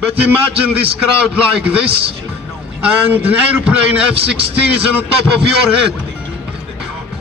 But imagine this crowd like this, and an airplane F-16 is on top of your head.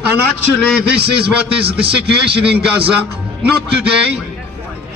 And actually, this is what is the situation in Gaza. Not today,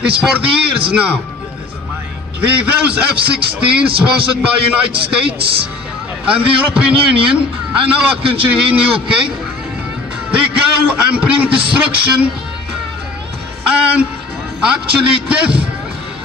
it's for the years now. Those F-16 sponsored by United States and the European Union and our country in UK, they go and bring destruction and actually death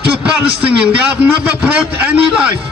to Palestinians. They have never brought any life.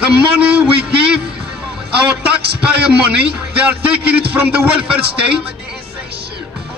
The money we give, our taxpayer money, they are taking it from the welfare state.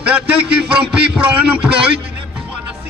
They are taking from people who are unemployed.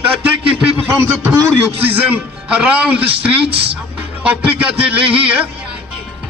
They are taking people from the poor. You see them around the streets of Piccadilly here,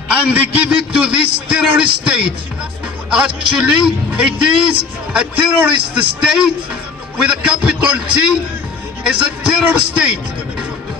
and they give it to this terrorist state. Actually, it is a terrorist state with a capital T. Is a terror state,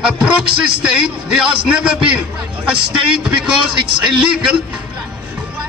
a proxy state. It has never been a state because it's illegal.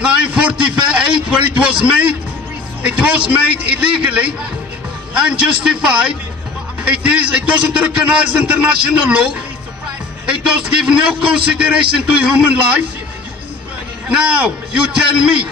948, when it was made illegally and justified. It doesn't recognize international law. It does give no consideration to human life. Now, you tell me,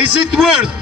is it worth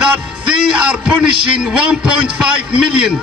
that they are punishing 1.5 million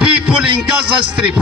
people in Gaza Strip?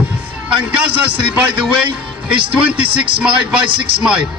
And Gaza Strip, by the way, is 26 miles by 6 miles.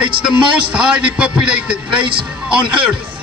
It's the most highly populated place on earth.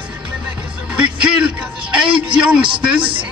They killed 8 youngsters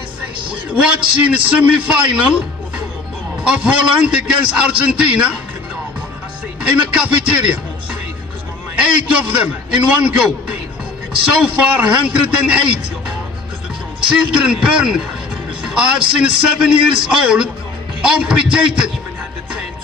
watching the semi-final of Holland against Argentina in a cafeteria. 8 of them in one go. So far, 108 children burned. I have seen 7 years old amputated,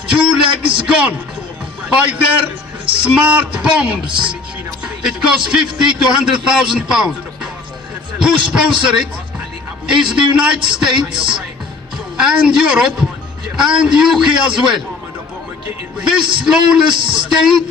2 legs gone by their smart bombs. It costs 50 to 100,000 pounds. Who sponsored it? Is the United States and Europe and UK as well. This lawless state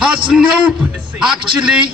has no actually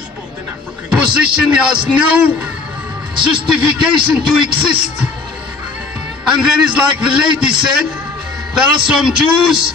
position, has no justification to exist. And there is, like the lady said, there are some Jews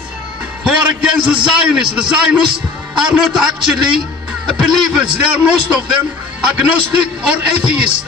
who are against the Zionists. The Zionists are not actually believers. They are, most of them, agnostic or atheist.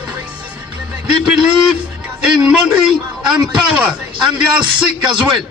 They believe in money and power, and they are sick as well.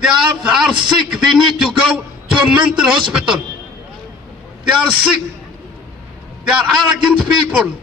They are sick. They need to go to a mental hospital. They are sick. They are arrogant people.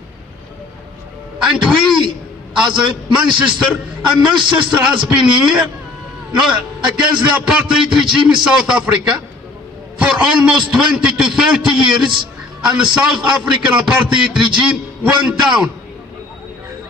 And we, as a Manchester, and Manchester has been here against the apartheid regime in South Africa for almost 20 to 30 years, and the South African apartheid regime went down.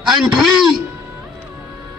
And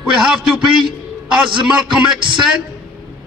we have to be, as Malcolm X said,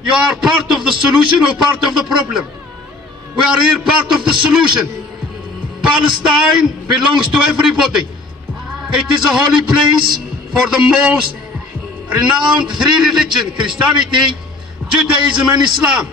you are part of the solution or part of the problem. We are here part of the solution. Palestine belongs to everybody. It is a holy place for the most renowned 3 religions, Christianity, Judaism and Islam.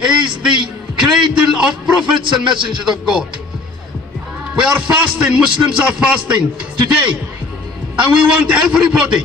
It is the cradle of prophets and messengers of God. We are fasting, Muslims are fasting today. And we want everybody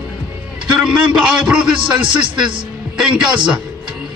to remember our brothers and sisters in Gaza.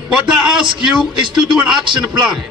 What I ask you is to do an action plan.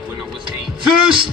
First,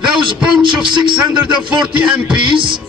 those bunch of 640 MPs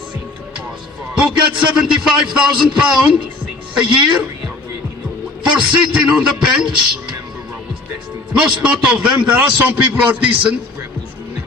who get £75,000 a year for sitting on the bench. Not of them, there are some people who are decent.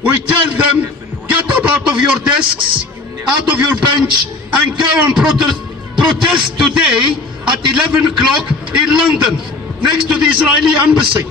We tell them, get up out of your desks, out of your bench, and go and protest today at 11 o'clock in London, next to the Israeli embassy.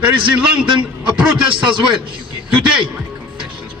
There is in London a protest as well today.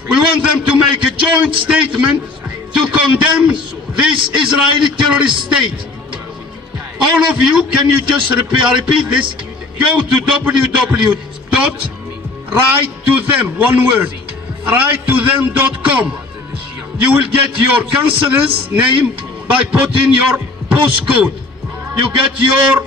We want them to make a joint statement to condemn this Israeli terrorist state. All of you, can you just repeat this? Go to www.writetothem, one word, writetothem.com. You will get your councillor's name by putting your postcode. You get your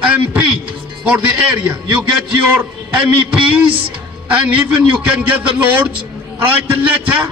MP for the area. You get your MEPs, and even you can get the Lords. Write a letter,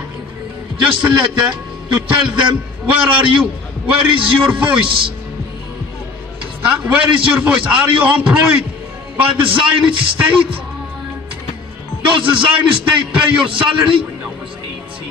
just a letter, to tell them, where are you? Where is your voice? Where is your voice? Are you employed by the Zionist state? Does the Zionist state pay your salary?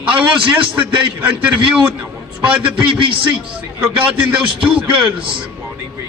I was yesterday interviewed by the BBC regarding those two girls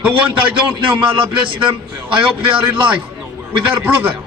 who went, I don't know, may Allah bless them, I hope they are in life, with their brother.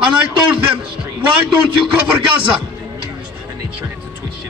And I told them, why don't you cover Gaza?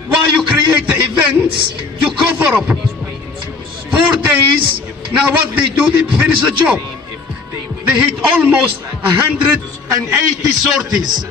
Why you create events to cover up? 4 days, now what they do, they finish the job. They hit almost 180 sorties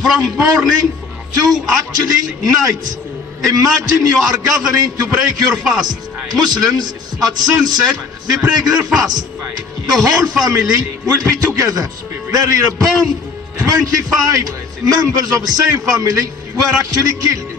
from morning to actually night. Imagine you are gathering to break your fast. Muslims at sunset, they break their fast. The whole family will be together. There is a bomb, 25 members of the same family were actually killed.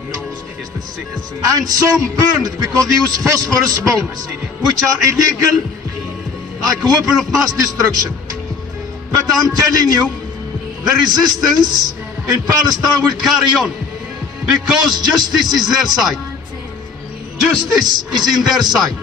And some burned because they use phosphorus bombs, which are illegal, like a weapon of mass destruction. But I'm telling you, the resistance in Palestine will carry on because justice is their side. Justice is in their side.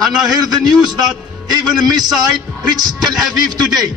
And I hear the news that even a missile reached Tel Aviv today.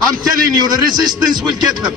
I'm telling you, the resistance will get them.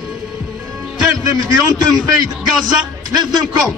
Tell them if they want to invade Gaza, let them come.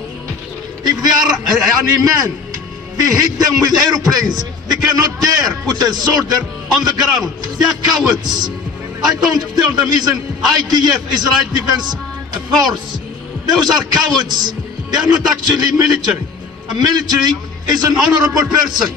If they are any man, they hit them with aeroplanes. They cannot dare put a soldier on the ground. They are cowards. I don't tell them it's an IDF, Israel Defense Force. Those are cowards. They are not actually military. A military is an honorable person.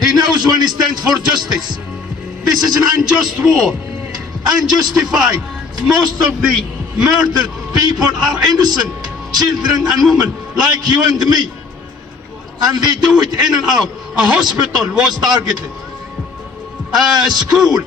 He knows when he stands for justice. This is an unjust war, unjustified. Most of the murdered people are innocent, children and women like you and me. And they do it in and out. A hospital was targeted. A school.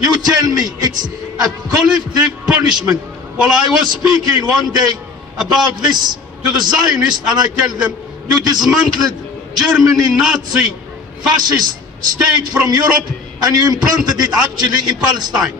You tell me it's a collective punishment. Well, I was speaking one day about this to the Zionists, and I tell them, you dismantled Germany, Nazi, fascist state from Europe, and you implanted it actually in Palestine.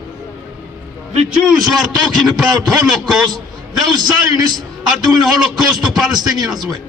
The Jews who are talking about Holocaust, those Zionists are doing Holocaust to Palestinians as well.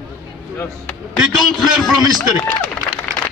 Yes. They don't learn from history.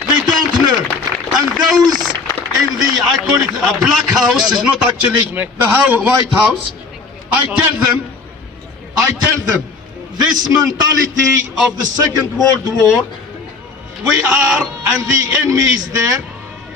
They don't learn. And those in the, I call it a black house, is not actually the White House. I tell them, this mentality of the Second World War, we are, and the enemy is there,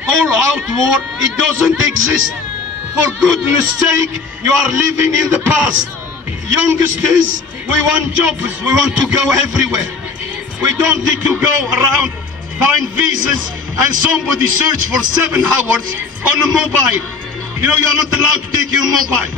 all out war, it doesn't exist. For goodness sake, you are living in the past. Youngsters, we want jobs, we want to go everywhere. We don't need to go around, find visas, and somebody search for 7 hours on a mobile. You know, you're not allowed to take your mobile.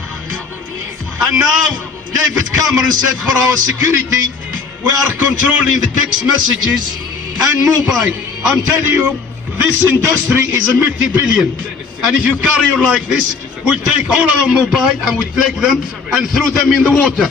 And now, David Cameron said for our security, we are controlling the text messages and mobile. I'm telling you, this industry is a multi-billion. And if you carry on like this, we'll take all our mobile and we'll take them and throw them in the water.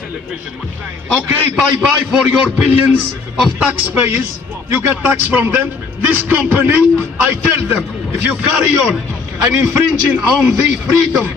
Okay, bye-bye for your billions of taxpayers. You get tax from them. This company, I tell them, if you carry on and infringing on the freedom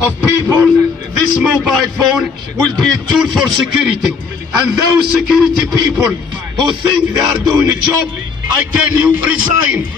of people, this mobile phone will be a tool for security. And those security people who think they are doing a job, I tell you, resign.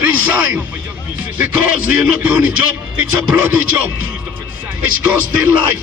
Resign. Because you're not doing a job, it's a bloody job. It's costing life.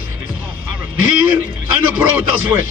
Here and abroad as well.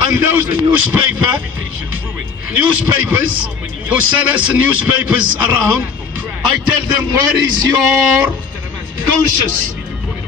And those newspapers who sell us newspapers around, I tell them, where is your conscience?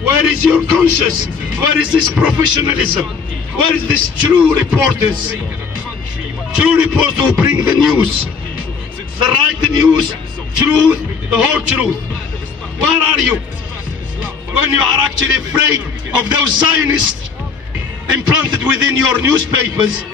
Where is your conscience? Where is this professionalism? Where is this true reporters? True reporters who bring the news, the right news, truth, the whole truth. Where are you? When you are actually afraid of those Zionists implanted within your newspapers,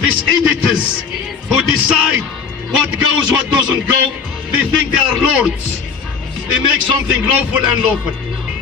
these editors who decide what goes, what doesn't go, they think they are lords. They make something lawful and lawful.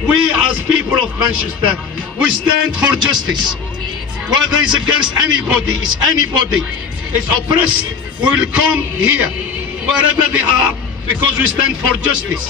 We as people of Manchester, we stand for justice. Whether it's against anybody, it's anybody is oppressed, we will come here, wherever they are, because we stand for justice,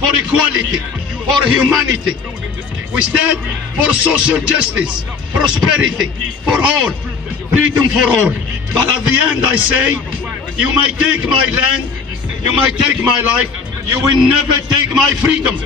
for equality, for humanity. We stand for social justice, prosperity for all, freedom for all. But at the end I say, you might take my land, you might take my life, you will never take my freedom.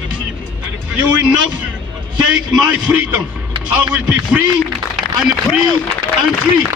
You will not take my freedom. I will be free and free and free.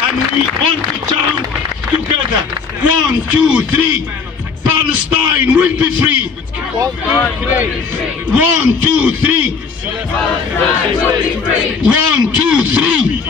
And we want to chant together. 1, 2, 3. Palestine will be free. 1, 2, 3. 1, 2, 3.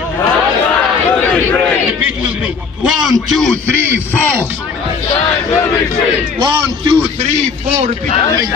Repeat with me. 1, 2, 3, 4. 1, 2, 3, 4. Repeat with me.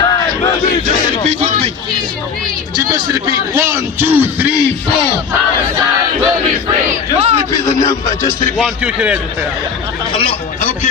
Just repeat with me. Just repeat. 1, 2, 3, 4. Just repeat the number. Just repeat. 1, 2, 3. Allah. Okay.